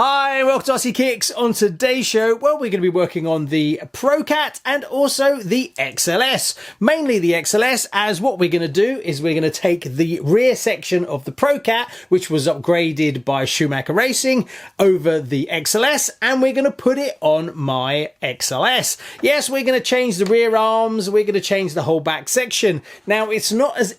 Hi, welcome to RCKicks. On today's show, well, we're going to be working on the ProCat and also the XLS. Mainly the XLS, as what we're going to do is we're going to take the rear section of the ProCat, which was upgraded by Schumacher Racing, over the XLS, and we're going to put it on my XLS. Yes, we're going to change the rear arms, we're going to change the whole back section. Now, it's not as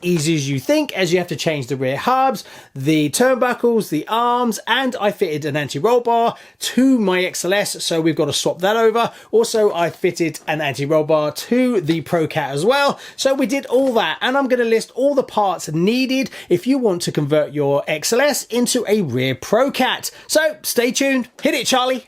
easy as you think, as you have to change the rear hubs, the turnbuckles, the arms, and I fitted an anti-roll bar to my XLS, so we've got to swap that over. Also, I fitted an anti-roll bar to the ProCat as well, so we did all that, and I'm going to list all the parts needed if you want to convert your XLS into a rear ProCat. So stay tuned, hit it Charlie.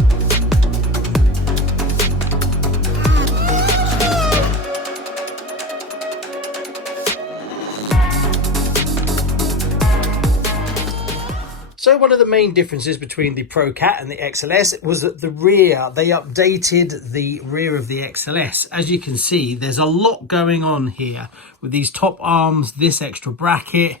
So one of the main differences between the ProCat and the XLS was that the rear, they updated the rear of the XLS. As you can see, there's a lot going on here with these top arms, this extra bracket,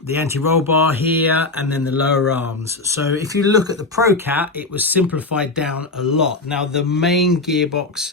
the anti-roll bar here, and then the lower arms. So if you look at the ProCat, it was simplified down a lot. Now the main gearbox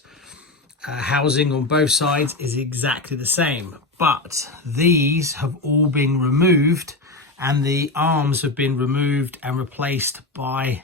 housing on both sides is exactly the same, but these have all been removed, and the arms have been removed and replaced by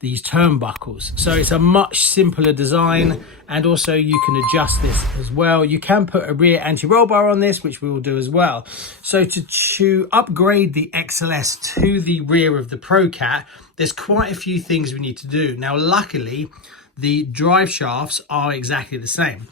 these turnbuckles. So it's a much simpler design, and also you can adjust this as well. You can put a rear anti-roll bar on this, which we will do as well. So to upgrade the XLS to the rear of the ProCat, there's quite a few things we need to do. Now, luckily, the drive shafts are exactly the same.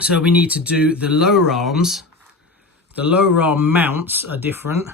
So we need to do the lower arms. The lower arm mounts are different.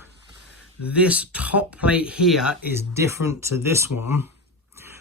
This top plate here is different to this one,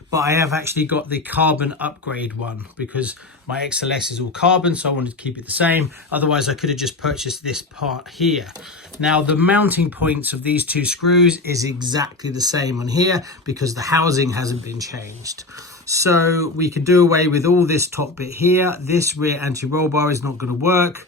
but I have actually got the carbon upgrade one because my XLS is all carbon, so I wanted to keep it the same. Otherwise, I could have just purchased this part here. Now, the mounting points of these two screws is exactly the same on here because the housing hasn't been changed. So we can do away with all this top bit here. This rear anti-roll bar is not going to work.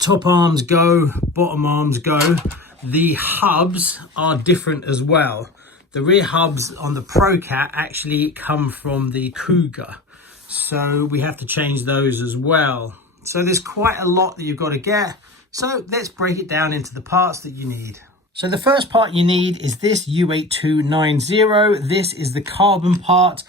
Top arms go, bottom arms go. The hubs are different as well. The rear hubs on the ProCat actually come from the Cougar, so we have to change those as well. So there's quite a lot that you've got to get. So let's break it down into the parts that you need. So the first part you need is this U8290. This is the carbon part.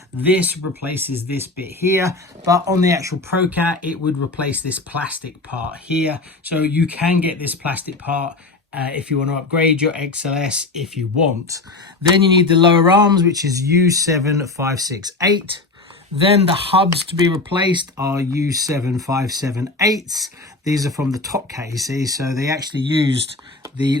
This replaces this bit here, but on the actual ProCat, it would replace this plastic part here. So you can get this plastic part if you want to upgrade your XLS if you want. Then you need the lower arms, which is U7568. Then the hubs to be replaced are U7578s. These are from the top cat, you see, so they actually used the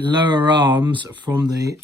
lower arms from the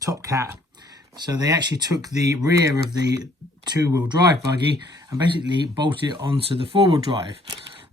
top cat. So they actually took the rear of the two-wheel drive buggy and basically bolted it onto the four-wheel drive.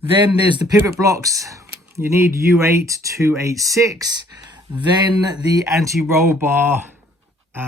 Then there's the pivot blocks. You need U8286, then the anti-roll bar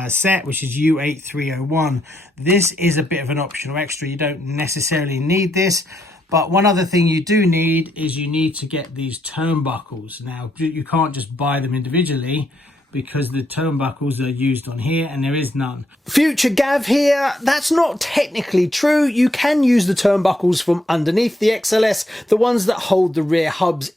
set, which is U8301. This is a bit of an optional extra. You don't necessarily need this, but one other thing you do need is you need to get these turnbuckles. Now, you can't just buy them individually because the turnbuckles are used on here and there is none. Future Gav here, that's not technically true. You can use the turnbuckles from underneath the XLS, the ones that hold the rear hubs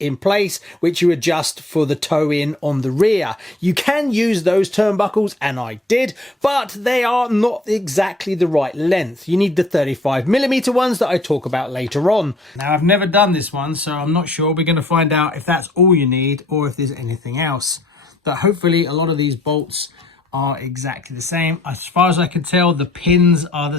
in place, which you adjust for the toe in on the rear. You can use those turnbuckles, and I did, but they are not exactly the right length. You need the 35mm ones that I talk about later on. Now, I've never done this one, so I'm not sure. We're going to find out if that's all you need or if there's anything else. But hopefully a lot of these bolts are exactly the same. As far as I can tell, the pins are the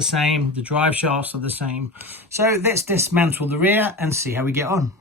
same, the drive shafts are the same. So let's dismantle the rear and see how we get on.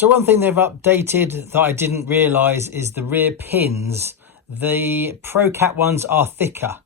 So one thing they've updated that I didn't realise is the rear pins. The ProCat ones are thicker.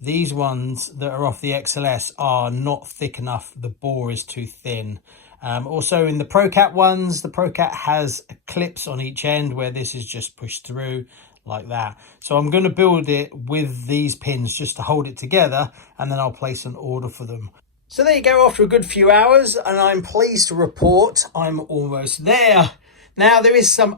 These ones that are off the XLS are not thick enough. The bore is too thin. Also in the ProCat ones, the ProCat has clips on each end where this is just pushed through like that. So I'm going to build it with these pins just to hold it together, and then I'll place an order for them. So there you go, after a good few hours, and I'm pleased to report I'm almost there. Now, there is some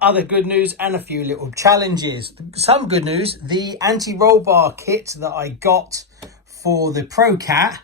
other good news and a few little challenges. Some good news, the anti-roll bar kit that I got for the ProCat,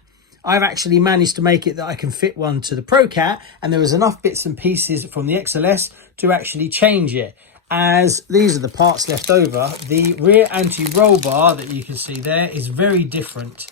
I've actually managed to make it that I can fit one to the ProCat, and there was enough bits and pieces from the XLS to actually change it. As these are the parts left over, the rear anti-roll bar that you can see there is very different.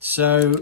So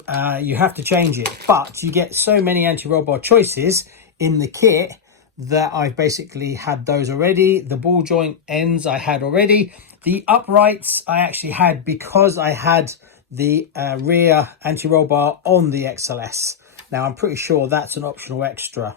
you have to change it, but you get so many anti-roll bar choices in the kit that I've basically had those already. The ball joint ends I had already. The uprights I actually had because I had the rear anti-roll bar on the XLS. Now I'm pretty sure that's an optional extra.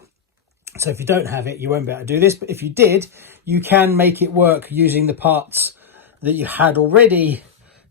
So if you don't have it, you won't be able to do this. But if you did, you can make it work using the parts that you had already.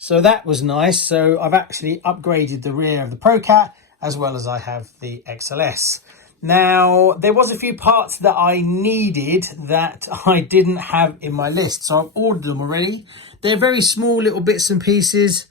So that was nice. So I've actually upgraded the rear of the ProCat as well as I have the XLS. Now, there was a few parts that I needed that I didn't have in my list. So I've ordered them already. They're very small little bits and pieces.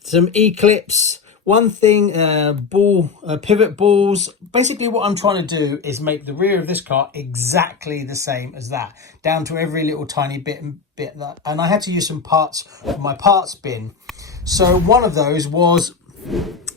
Some E-clips. One thing, pivot balls. Basically what I'm trying to do is make the rear of this car exactly the same as that, down to every little tiny bit. And I had to use some parts from my parts bin. So one of those was,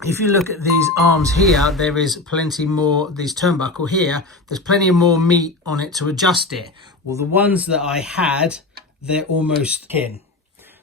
if you look at these arms here, there is plenty more, these turnbuckle here, there's plenty more meat on it to adjust it. Well, the ones that I had, they're almost in.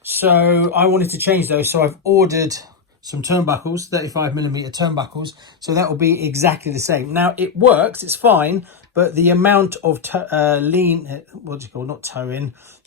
So I wanted to change those. So I've ordered some turnbuckles, 35mm turnbuckles, so that will be exactly the same. Now it works, it's fine, but the amount of the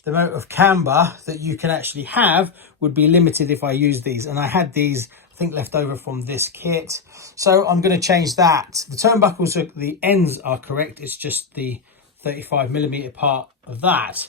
amount of camber that you can actually have would be limited if I use these. And I had these, I think, left over from this kit, so I'm going to change that. The turnbuckles, the ends are correct, it's just the 35mm part of that.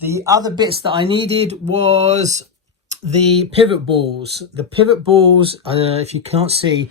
The other bits that I needed was the pivot balls. The pivot balls, if you can't see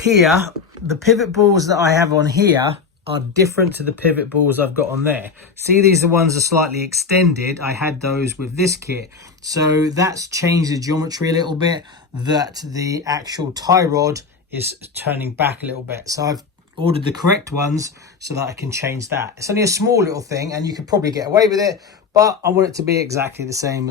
here, the pivot balls that I have on here are different to the pivot balls I've got on there. See, these are the ones that are slightly extended. I had those with this kit. So that's changed the geometry a little bit, that the actual tie rod is turning back a little bit. So I've ordered the correct ones so that I can change that. It's only a small little thing and you could probably get away with it, but I want it to be exactly the same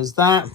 as that.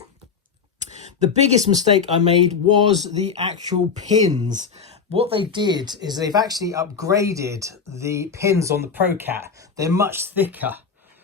The biggest mistake I made was the actual pins. What they did is they've actually upgraded the pins on the ProCat. They're much thicker.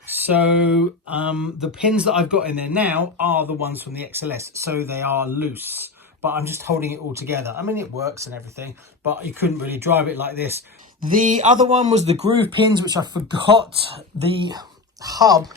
So the pins that I've got in there now are the ones from the XLS. So they are loose, but I'm just holding it all together. I mean, it works and everything, but you couldn't really drive it like this. The other one was the groove pins, which I forgot. The hub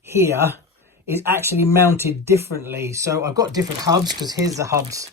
here is actually mounted differently. So I've got different hubs, because here's the hubs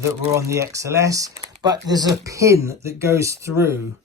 that were on the XLS, but there's a pin that goes through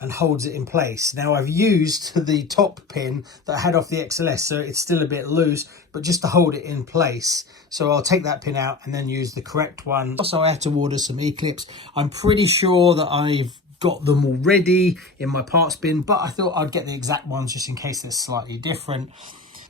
and holds it in place. Now I've used the top pin that I had off the XLS, so it's still a bit loose, but just to hold it in place. So I'll take that pin out and then use the correct one. Also, I had to order some E-clips. I'm pretty sure that I've got them already in my parts bin, but I thought I'd get the exact ones just in case they're slightly different.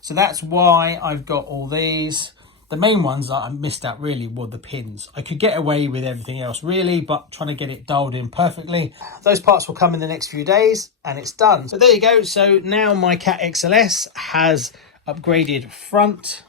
So that's why I've got all these. The main ones that I missed out really were the pins. I could get away with everything else really, but trying to get it dialed in perfectly. Those parts will come in the next few days and it's done. So there you go. So now my Cat XLS has upgraded front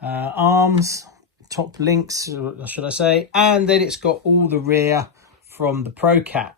arms, top links, should I say, and then it's got all the rear from the ProCat.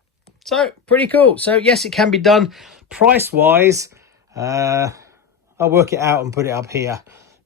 So pretty cool. So yes, it can be done. Price wise, I'll work it out and put it up here.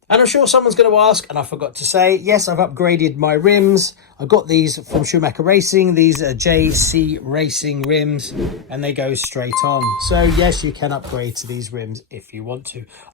And I'm sure someone's going to ask, and I forgot to say, yes, I've upgraded my rims. I got these from Schumacher Racing. These are JC Racing rims, and they go straight on. So yes, you can upgrade to these rims if you want to.